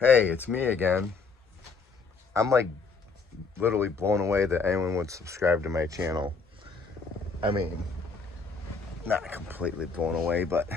Hey, it's me again. I'm like literally blown away that anyone would subscribe to my channel. I mean, not completely blown away, but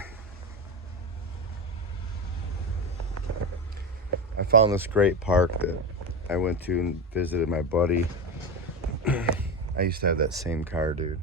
I found this great park that I went to and visited my buddy. I used to have that same car, dude.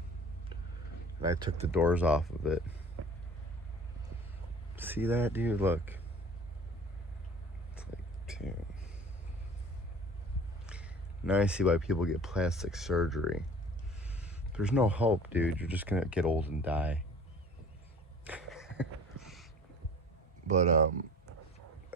And I took the doors off of it. See that, dude? Look. It's like, dude. Now I see why people get plastic surgery. There's no hope, dude. You're just gonna get old and die. But I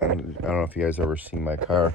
don't know if you guys ever seen my car.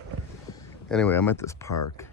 Anyway, I'm at this park.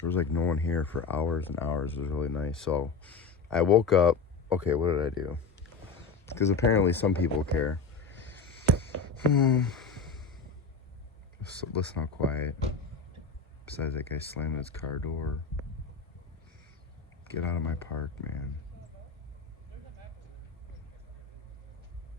There was like no one here for hours and hours. It was really nice. So I woke up. Okay, what did I do? Because apparently some people care. So listen how quiet. Besides that guy slamming his car door. Get out of my park, man.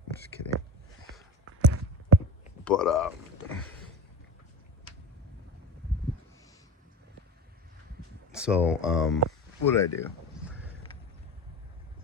I'm just kidding. But what did I do?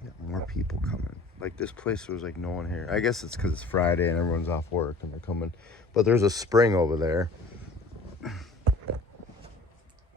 Got more people coming. Like this place, there was like no one here. I guess it's because it's Friday and everyone's off work and they're coming. But there's a spring over there.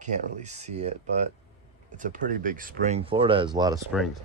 Can't really see it, but it's a pretty big spring. Florida has a lot of springs.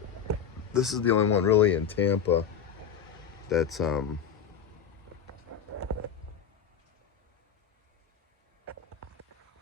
This is the only one really in Tampa that's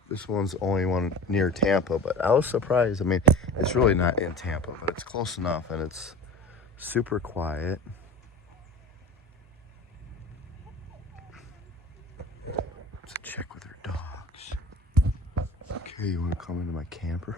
this one's the only one near Tampa, but I was surprised. I mean, it's really not in Tampa, but it's close enough and it's super quiet. It's a chick with her dogs. Okay, you want to come into my camper?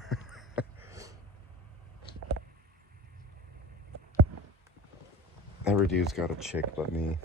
Every dude's got a chick but me.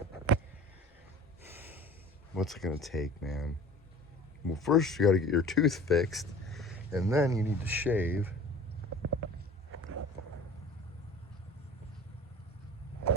What's it gonna take, man? Well, first you gotta get your tooth fixed, and then you need to shave.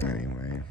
Anyway,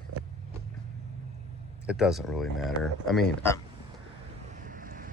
it doesn't really matter. I mean,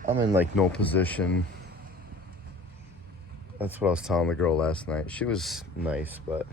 I'm in like no position. That's what I was telling the girl last night. She was nice, but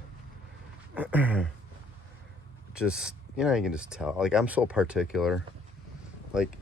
just, you know, you can just tell. Like, I'm so particular. Like,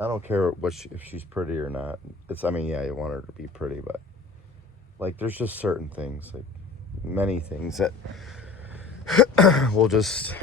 I don't care if she's pretty or not. I mean, yeah, you want her to be pretty, but like, there's just certain things, like many things that will just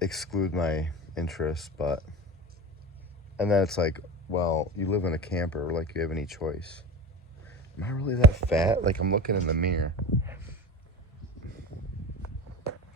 exclude my interest. And then it's like, well, you live in a camper, like you have any choice. Am I really that fat? Like, I'm looking in the mirror.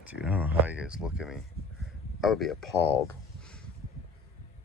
Dude, I don't know how you guys look at me. I would be appalled.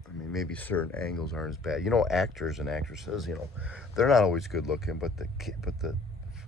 I mean, maybe certain angles aren't as bad. You know, actors and actresses, you know, they're not always good looking, but the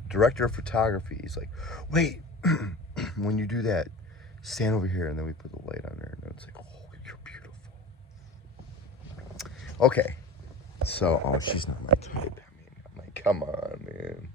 director of photography, he's like, wait, when you do that, stand over here, and then we put the light on there, and it's like, oh, you're beautiful. Okay, so, oh, she's not my type. I mean, I'm like, come on, man.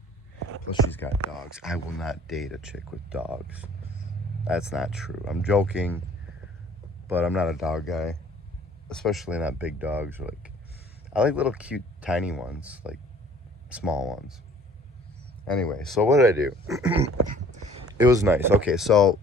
Plus, she's got dogs. I will not date a chick with dogs. That's not true. I'm joking, but I'm not a dog guy. Especially not big dogs. Like, I like little cute tiny ones, like small ones. Anyway, so what did I do? It was nice. Okay, so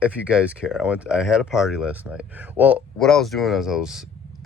if you guys care, I had a party last night. Well, what I was doing is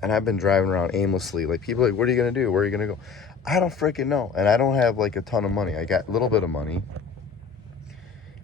and I've been driving around aimlessly. Like, people are like, what are you gonna do? Where are you gonna go? I don't freaking know. And I don't have like a ton of money. I got a little bit of money.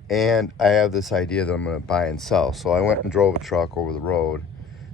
And I have this idea that I'm gonna buy and sell. So I went and drove a truck over the road.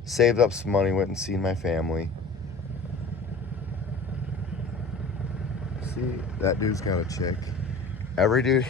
Saved up some money, went and seen my family. See, that dude's got a chick. Every dude.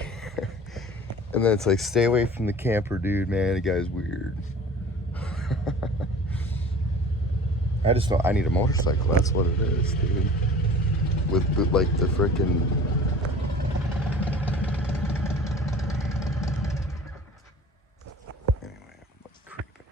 And then it's like, stay away from the camper, dude, man. The guy's weird. I just know I need a motorcycle. That's what it is, dude. With like the frickin'. Anyway, I'm like creeping.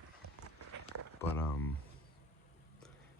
But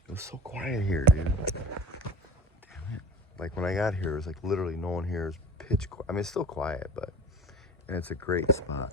it was so quiet here, dude. Damn it. Like, when I got here, it was like literally no one here. It was pitch quiet. I mean, it's still quiet, and it's a great spot.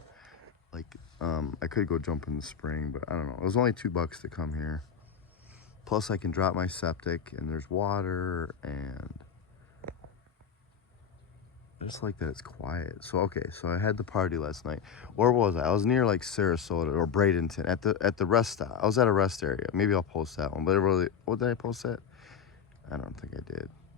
Like, I could go jump in the spring, but I don't know. It was only $2 to come here. Plus, I can drop my septic, and there's water, and I just like that it's quiet. So okay, so I had the party last night. Where was I? I was near like Sarasota or Bradenton at the rest stop. I was at a rest area. Maybe I'll post that one. But it really, what did I post that? I don't think I did.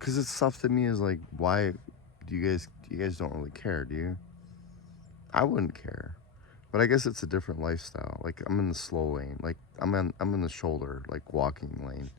Cause it's stuff to me is like, why do you guys don't really care, do you? I wouldn't care. But I guess it's a different lifestyle. Like I'm in the slow lane. Like I'm in the shoulder, like walking lane.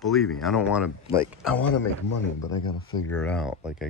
Believe me, I don't want to, like, I want to make money, but I got to figure it out. Like,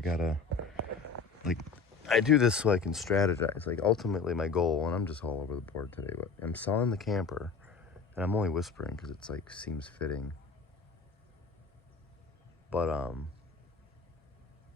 I do this so I can strategize. Like, ultimately, my goal, and I'm just all over the board today, but I'm selling the camper, and I'm only whispering because it's, like, seems fitting. But,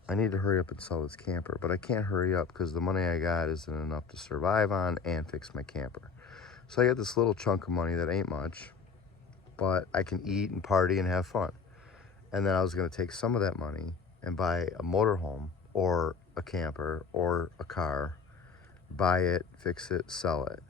I need to hurry up and sell this camper, but I can't hurry up because the money I got isn't enough to survive on and fix my camper. So I got this little chunk of money that ain't much, but I can eat and party and have fun. And then I was going to take some of that money and buy a motorhome or a camper or a car, buy it, fix it, sell it.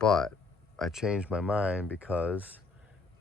But I changed my mind because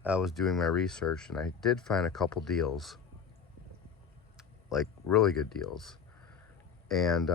I was doing my research and I did find a couple deals, like really good deals. And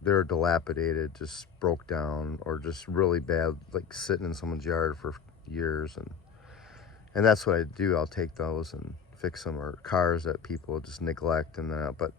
they're dilapidated, just broke down, or just really bad, like sitting in someone's yard for years. And that's what I do. I'll take those and fix them, or cars that people just neglect. And then, but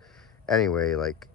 anyway, like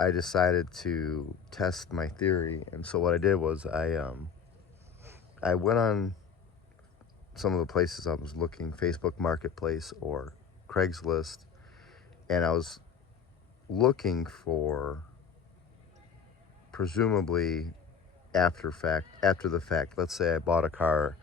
I decided to test my theory. And so what I did was I went on some of the places I was looking, Facebook Marketplace or Craigslist, and I was looking for, presumably after the fact. Let's say I bought a car,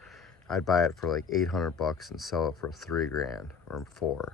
I'd buy it for like $800 and sell it for $3,000 or $4,000.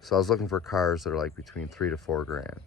So I was looking for cars that are like between $3,000 to $4,000.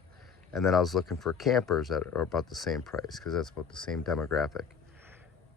And then I was looking for campers that are about the same price because that's about the same demographic.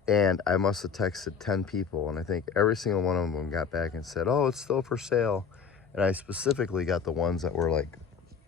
And I must have texted 10 people, and I think every single one of them got back and said, oh, it's still for sale. And I specifically got the ones that were like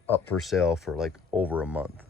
up for sale for like over a month.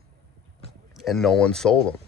And no one sold them.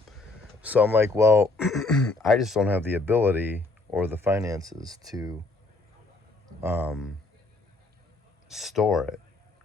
So I'm like, well, I just don't have the ability or the finances to store it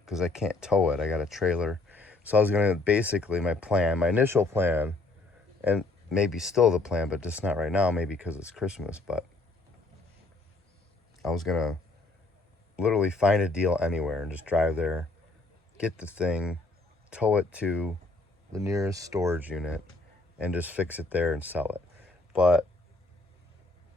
because I can't tow it. I got a trailer. So I was going to, basically my initial plan, and maybe still the plan, but just not right now, maybe because it's Christmas, but I was going to literally find a deal anywhere and just drive there, get the thing, tow it to the nearest storage unit, and just fix it there and sell it. But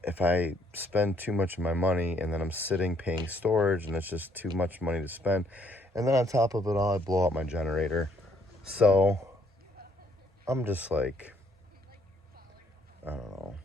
if I spend too much of my money and then I'm sitting paying storage and it's just too much money to spend, and then on top of it all, I blow out my generator. So I'm just like, I don't know.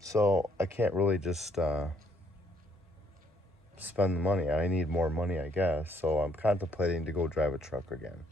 So I can't really just spend the money. I need more money, I guess. So I'm contemplating to go drive a truck again.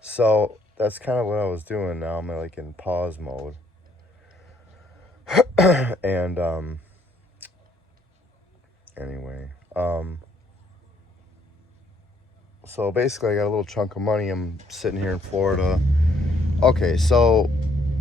So that's kind of what I was doing. Now I'm like in pause mode. And anyway, so basically I got a little chunk of money. I'm sitting here in Florida. Okay, so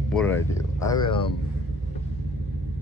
what did I do?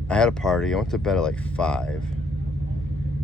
I had a party. I went to bed at like 5,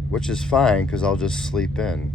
which is fine because I'll just sleep in.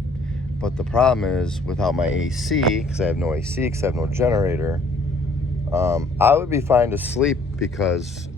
But the problem is without my AC, because I have no AC, because I have no generator, I would be fine to sleep because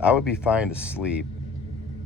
I would be fine to sleep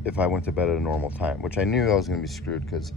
if I went to bed at a normal time, which I knew I was going to be screwed because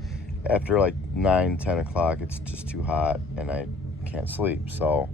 after like 9, 10 o'clock, it's just too hot and I can't sleep. So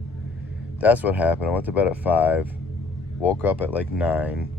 that's what happened. I went to bed at 5, woke up at like 9,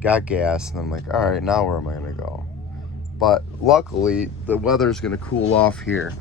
got gas, and I'm like, all right, now where am I going to go? But luckily, the weather's going to cool off here.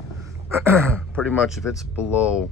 Pretty much if it's below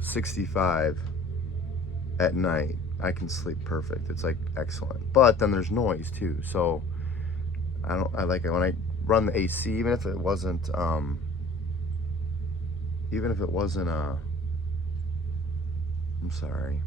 65 at night, I can sleep perfect. It's like excellent. But then there's noise too. So I like it when I run the AC, even if it wasn't I'm sorry.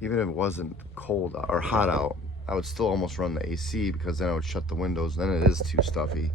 Even if it wasn't cold or hot out, I would still almost run the AC because then I would shut the windows. Then it is too stuffy.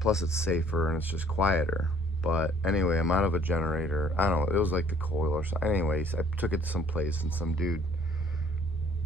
Plus it's safer and it's just quieter. But anyway, I'm out of a generator. I don't know, it was like the coil or something. Anyways, I took it to some place and some dude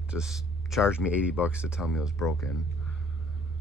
just charged me 80 bucks to tell me it was broken.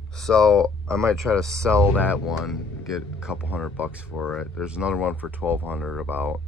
So I might try to sell that one, get a couple $100 for it. There's another one for $1,200 about,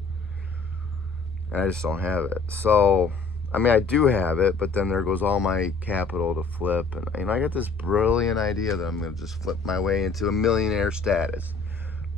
and I just don't have it. So I mean, I do have it, but then there goes all my capital to flip. And you know, I got this brilliant idea that I'm gonna just flip my way into a millionaire status.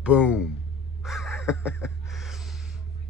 Boom.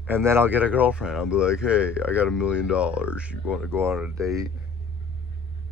And then I'll get a girlfriend. I'll be like, hey, I got $1 million. You want to go on a date?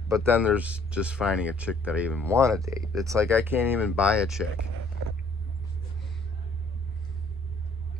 But then there's just finding a chick that I even want to date. It's like I can't even buy a chick.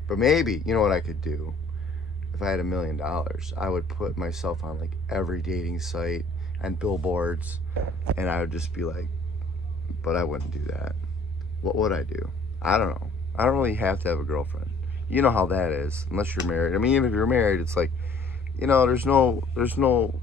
But maybe, you know what I could do? If I had $1 million, I would put myself on like every dating site and billboards, and I would just be like, but I wouldn't do that. What would I do? I don't know. I don't really have to have a girlfriend. You know how that is, unless you're married. I mean, even if you're married, it's like, you know, there's no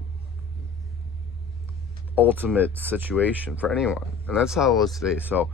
ultimate situation for anyone, and that's how it was today. So,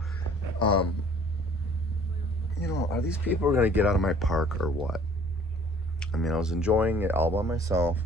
you know, are these people gonna get out of my park or what? I mean, I was enjoying it all by myself.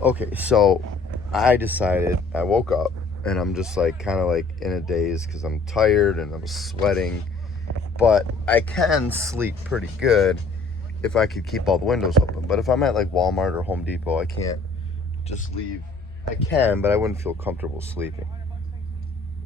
Okay, so I decided, I woke up and I'm just like kind of like in a daze because I'm tired and I'm sweating, but I can sleep pretty good if I could keep all the windows open. But if I'm at like Walmart or Home Depot, I can't just leave. I can, but I wouldn't feel comfortable sleeping.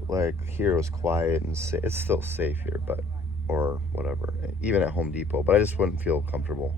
Like here it was quiet and it's still safe here, but or whatever, even at Home Depot, but I just wouldn't feel comfortable.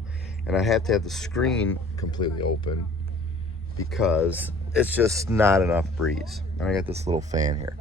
And I had to have the screen completely open because it's just not enough breeze. And I got this little fan here.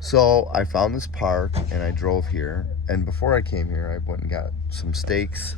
So I found this park and I drove here. And before I came here, I went and got some steaks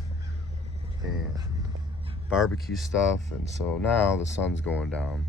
and barbecue stuff. And so now the sun's going down.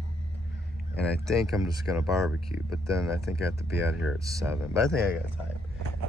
And I think I'm just gonna barbecue. But then I think I have to be out here at 7. But I think I got time.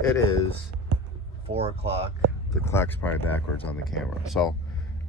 It is 4 o'clock. The clock's probably backwards on the camera. So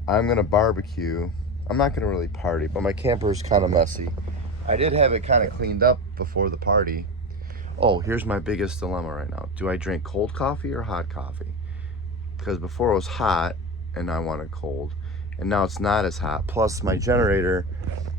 I'm gonna barbecue. I'm not gonna really party, but my camper is kind of messy. I did have it kind of cleaned up before the party. Oh, here's my biggest dilemma right now. Do I drink cold coffee or hot coffee? Because before it was hot and I wanted cold, and now it's not as hot. Plus my generator,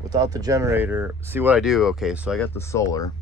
without the generator, see what I do? Okay, so I got the solar.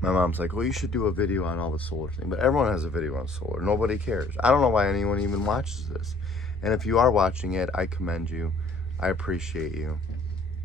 My mom's like, well, you should do a video on all the solar thing, but everyone has a video on solar. Nobody cares. I don't know why anyone even watches this. And if you are watching it, I commend you. I appreciate you.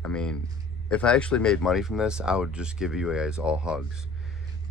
I mean, if I actually made money from this, I would just give you guys all hugs.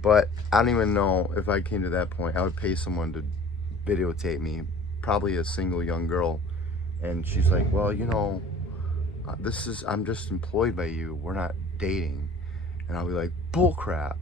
But I don't even know if I came to that point, I would pay someone to videotape me, probably a single young girl. And she's like, well, you know, I'm just employed by you. We're not dating. And I'll be like, bull crap.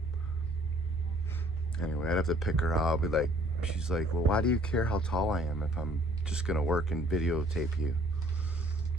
Anyway, I'd have to pick her out. I'll be like, she's like, well, why do you care how tall I am if I'm just gonna work and videotape you?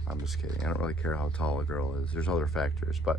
I'm just kidding. I don't really care how tall a girl is. There's other factors, but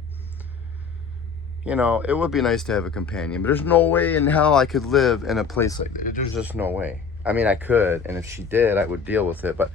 you know, it would be nice to have a companion, but there's no way in hell I could live in a place like that. There's just no way. I mean, I could, and if she did, I would deal with it, but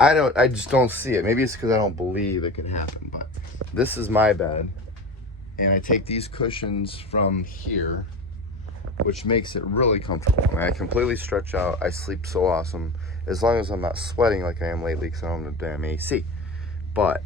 I just don't see it. Maybe it's because I don't believe it can happen, but this is my bed, and I take these cushions from here, which makes it really comfortable. I mean, I completely stretch out. I sleep so awesome, as long as I'm not sweating like I am lately because I don't have a damn AC. But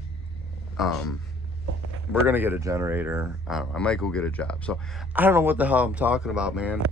we're gonna get a generator. I don't know, I might go get a job. So I don't know what the hell I'm talking about, man.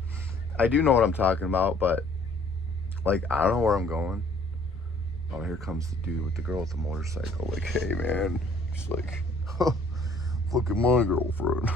I do know what I'm talking about, but like I don't know where I'm going. Oh, here comes the dude with the girl with the motorcycle. Like, hey man, he's like, look at my girlfriend.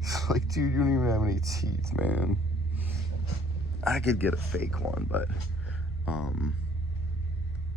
It's like, dude, you don't even have any teeth, man. I could get a fake one, but I don't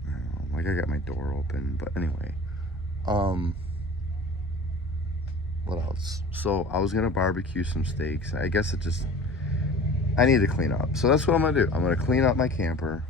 know, like I got my door open, but anyway, what else? So I was gonna barbecue some steaks. I guess I need to clean up. So that's what I'm gonna do. I'm gonna clean up my camper,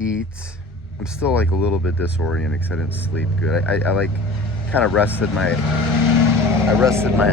eat. I'm still like a little bit disoriented because I didn't sleep good. I like kind of rested my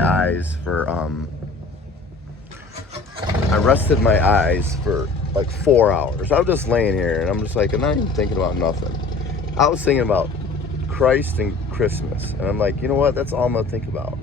eyes for like 4 hours. I was just laying here and I'm just like, I'm not even thinking about nothing. I was thinking about Christ and Christmas. And I'm like, you know what? That's all I'm going to think about.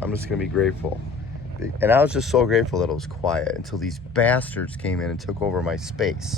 I'm just going to be grateful. And I was just so grateful that it was quiet until these bastards came in and took over my space.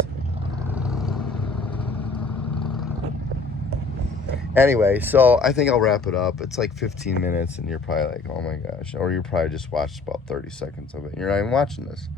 Anyway, so I think I'll wrap it up. It's like 15 minutes and you're probably like, oh my gosh. Or you probably just watched about 30 seconds of it. You're not even watching this.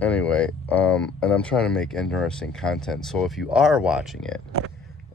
Anyway, and I'm trying to make interesting content. So if you are watching it,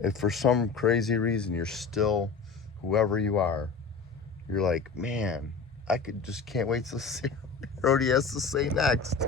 if for some crazy reason you're still, whoever you are, you're like, man, I just can't wait to see what Brody has to say next.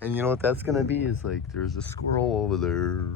And you know what that's going to be is like, there's a squirrel over there.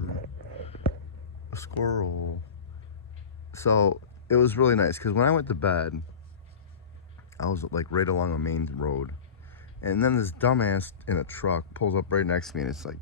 A squirrel. So it was really nice because when I went to bed, I was like right along a main road. And then this dumbass in a truck pulls up right next to me and it's like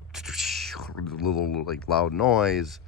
a little like loud noise.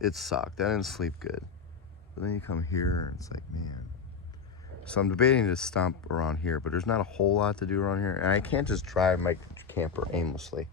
It sucked. I didn't sleep good. But then you come here and it's like, man. So I'm debating to stomp around here, but there's not a whole lot to do around here. And I can't just drive my camper aimlessly.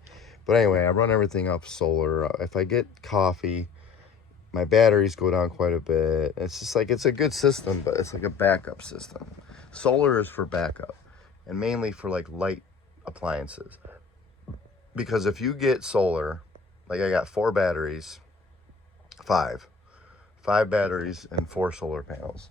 But anyway, I run everything up solar. If I get coffee, my batteries go down quite a bit. It's just like, it's a good system, but it's like a backup system. Solar is for backup and mainly for like light appliances. Because if you get solar, like I got 4 batteries, 5 batteries and 4 solar panels.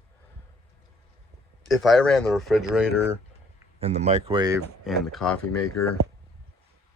If I ran the refrigerator and the microwave and the coffee maker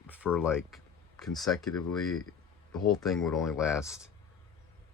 for like consecutively, the whole thing would only last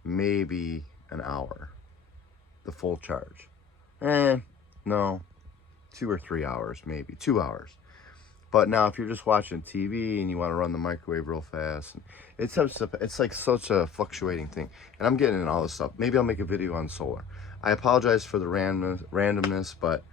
maybe an hour, the full charge. No, 2 or 3 hours, maybe 2 hours. But now if you're just watching TV and you want to run the microwave real fast, it's like such a fluctuating thing. And I'm getting into all this stuff. Maybe I'll make a video on solar. I apologize for the randomness, but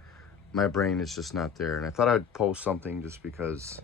my brain is just not there. And I thought I'd post something just because,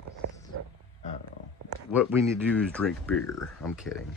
I don't know. What we need to do is drink beer. I'm kidding.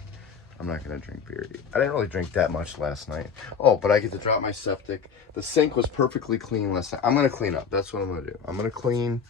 I'm not going to drink beer. I didn't really drink that much last night. Oh, but I get to drop my septic. The sink was perfectly clean last night. I'm going to clean up. That's what I'm going to do. I'm going to clean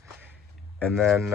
and then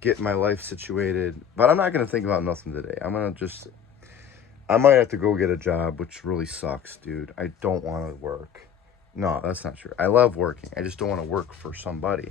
get my life situated. But I'm not going to think about nothing today. I might have to go get a job, which really sucks, dude. I don't want to work. No, that's not true. I love working. I just don't want to work for somebody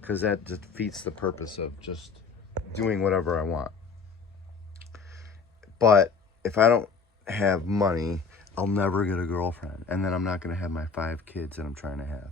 because that defeats the purpose of just doing whatever I want. But if I don't have money, I'll never get a girlfriend. And then I'm not going to have my 5 kids that I'm trying to have.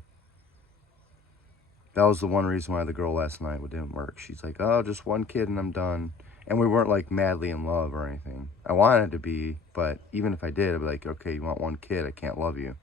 That was the one reason why the girl last night didn't work. She's like, oh, just 1 kid and I'm done. And we weren't like madly in love or anything. I wanted to be, but even if I did, I'd be like, okay, you want 1 kid, I can't love you.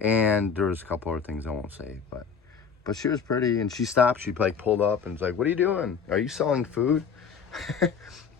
And there was a couple other things I won't say, but she was pretty, and she stopped. She like pulled up and was like, what are you doing? Are you selling food?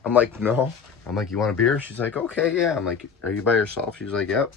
I'm like, no. I'm like, you want a beer? She's like, okay, yeah. I'm like, are you by yourself? She's like, yep.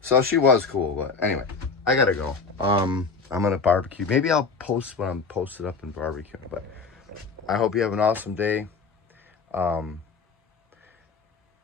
So she was cool, but anyway, I gotta go. I'm gonna barbecue. Maybe I'll post when I'm posted up in barbecue, but I hope you have an awesome day. And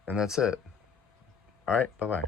that's it. All right, bye-bye.